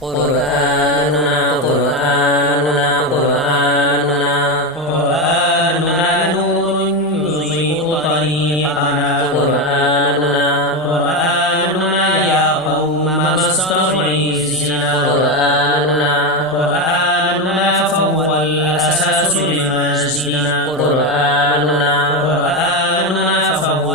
قرآننا قرآننا قرآننا قرآننا نور يضيء طريقنا قرآننا قرآننا يا قوم مصدر عزنا قرآننا قرآننا فهو الأساس لمجدنا قرآننا قرآننا فهو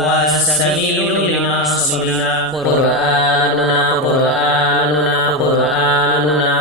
السبيل لنصرنا قرآننا قرآننا قرآننا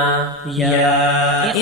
يا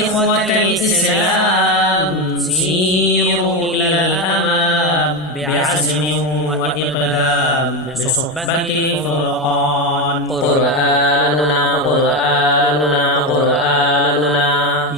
إخوة الإسلام سيروا إلى الأمام بعزم وإقدام بصحبة القرآن قرآننا قرآننا قرآننا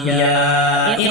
يا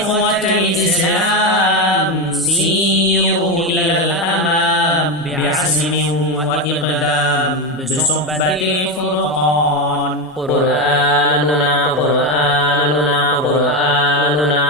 إخوة الإسلام سيروا إلى الأمام بعزم وإقدام بصحبة القرآن قرآننا قرآننا قرآننا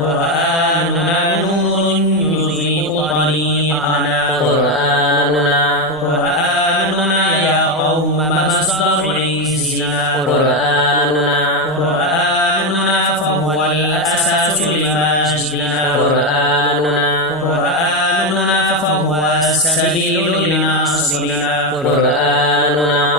قرآننا نور يضيء طريقنا قرآننا قرآننا يا قوم مصدر عزنا قرآننا قرآننا فهو الأساس لمجدنا قرآننا قرآننا فهو السبيل لنصرنا قرآننا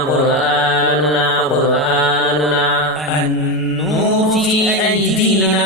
قرآننا قرآننا النور في أيدينا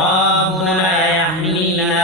وربنا يحمينا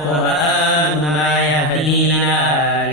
قرآننا يهدينا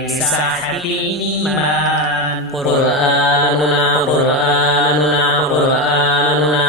لساحة الإيمان قرآننا قرآننا قرآننا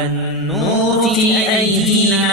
النور في أيدينا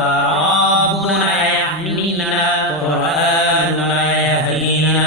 وربنا يحمينا قرآننا يهدينا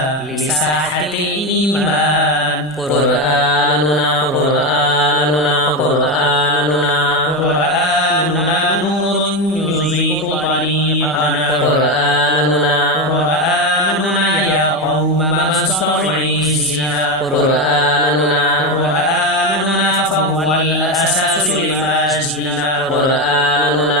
لساحة الإيمان قرآننا قرآننا قرآننا قرآننا نور يضيء طريقنا قرآننا قرآننا يا قوم مصدر عزنا قرآننا قرآننا فهو الأساس لمجدنا قرآننا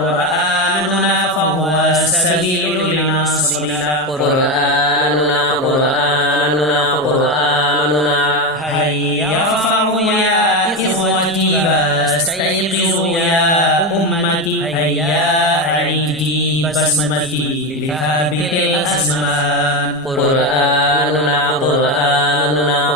قرآننا فهو السبيل لنصرنا قرآننا قرآننا قرآننا هيا فارفعوا يا إخوتي واستيقظوا يا أمتي هيا عيدي بسمتي لهابط الأزمان قرآننا قرآننا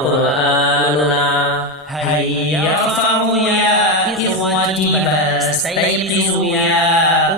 قرآننا هيا فارفعوا يا إخوتي واستيقظوا يا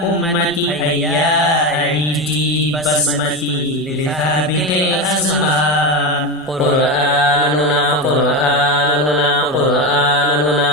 أمتي هيا عيدي بسمتي لهابط الأزمان قرآننا قرآننا قرآننا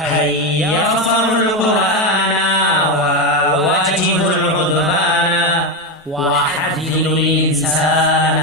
هيا فخروا القرآن وواجهوا العدوان وحذروا الإنسان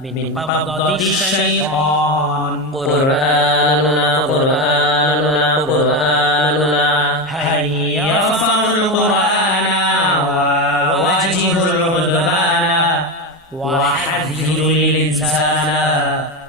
من قبضة الشيطان قرآننا قرآننا قرآننا هيا فخروا القرآن وواجهوا العدوان وحذروا الإنسان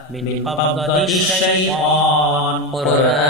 من قبضة الشيطان قرآننا